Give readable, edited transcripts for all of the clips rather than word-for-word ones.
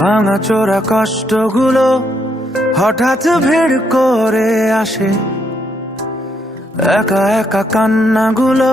ভাঙাচোরা কষ্টগুলো হঠাৎ ভিড় করে আসে, একা একা কান্নাগুলো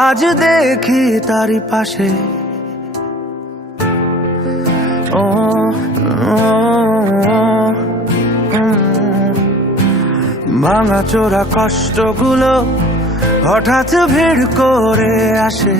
আজ দেখি তারই পাশে। ও ভাঙাচোরা কষ্টগুলো হঠাৎ ভিড় করে আসে,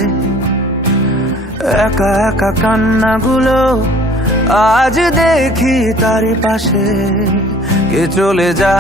একা একা কান্নাগুলো আজ দেখি তারই পাশে। কে চলে যায়,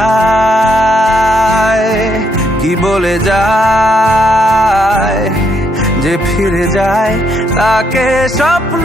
কি বলে যায়, যে ফিরে যায় তাকে স্বপ্ন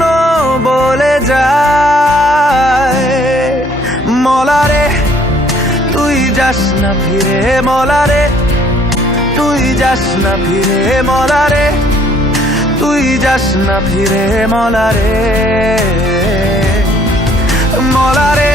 বলে যায়। মলারে তুই যাস না ফিরে, মলারে তুই যাস না ফিরে, মলারে তুই যাস না ফিরে, মলারে মলারে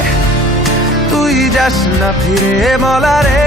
তুই যাস না ফিরে, মলারে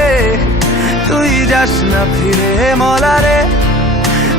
তুই যাস না ফিরে, মলারে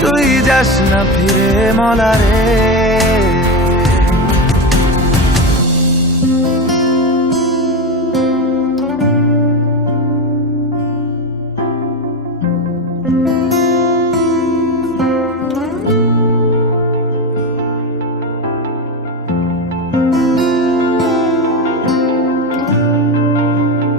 তুই যাস না ফিরে, মলারে।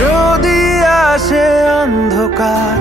যদি আসে অন্ধকার,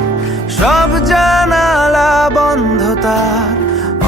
সব জানালা বন্ধ, তার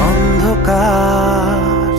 অন্ধকার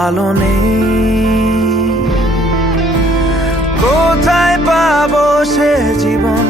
আলো নেই। কোথায় পাবো সে জীবন,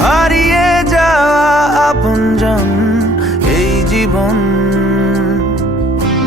হারিয়ে যাওয়া আপনজন, এই জীবন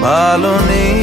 ভালো নেই।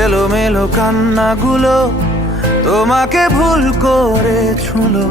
এলোমেলো কান্নাগুলো তোমাকে ভুল করে ছুঁলো,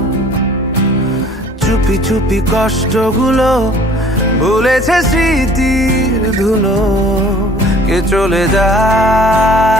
চুপি চুপি কষ্টগুলো ভুলেছে স্মৃতির ধুলো। কে চলে যায়,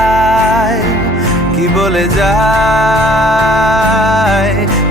কি বলে যায়,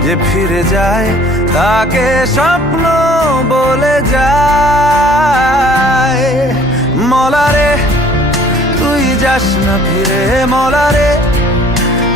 যে ফিরে যায় তাকে স্বপ্ন বলে যায়। মলারে তুই যাস না ফিরে, মলারে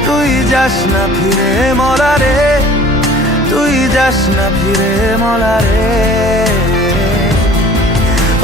তুই যাস না ফিরে, মলারে তুই যাস না ফিরে, মলারে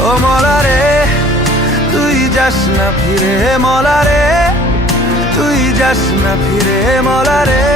ও মলারে তুই যাস না ফিরে, মলারে তুই যাস না ফিরে, মলারে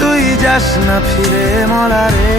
তুই যাস না ফিরে, মলারে।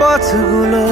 পথগুলো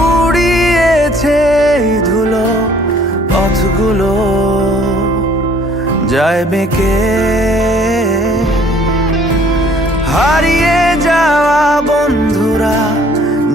উড়িয়েছে ধুলো, পথগুলো যায় বেঁকে। হারিয়ে যাওয়া বন্ধুরা,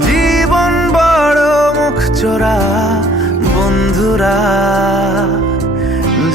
জীবন বড় মুখ চোরা, বন্ধুরা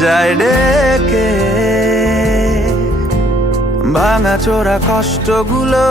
যায় ডেকে। ভাঙাচোরা কষ্টগুলো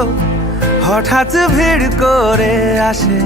হঠাৎ ভিড় করে আসে,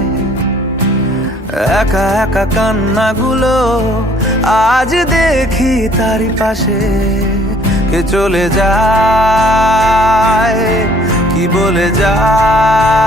একা একা কান্নাগুলো আজ দেখি তারই পাশে। কে চলে যায়, কি বলে যায়,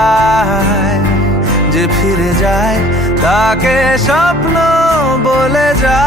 যে ফিরে যায় তাকে স্বপ্ন বলে যায়।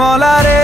মলারে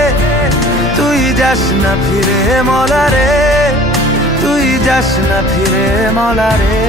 তুই যাস না ফিরে, মলারে তুই যাস না ফিরে, মলারে।